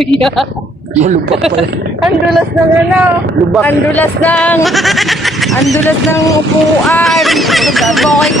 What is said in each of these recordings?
kuya. Lubak pala. Ang dulas ng ano. Lubak. Ang dulas ng upuan. Sabi kay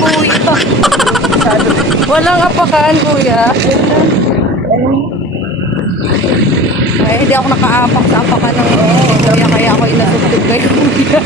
kuya. Walang apakan, kuya. Ay, hindi ako nakaapak sa apakan ng kuya, kaya ako inasustog kay kuya.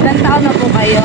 Ilan taon na po kayo?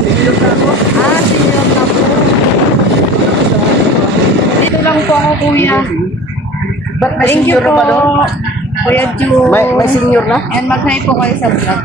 Senior na po. Ah, senior na po. Dito lang po ako, kuya. Ba't may Thank you senior na po, ba doon? Kuya Ju. May senior na? And mag-hi po kayo sa vlog.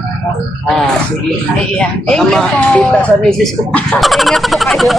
Sige. Ayan. Thank you po. Kita sa misis ko. Ingat po kayo.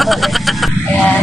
Ayan.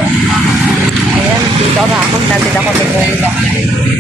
Ayan, dito na ako. Natin ako ng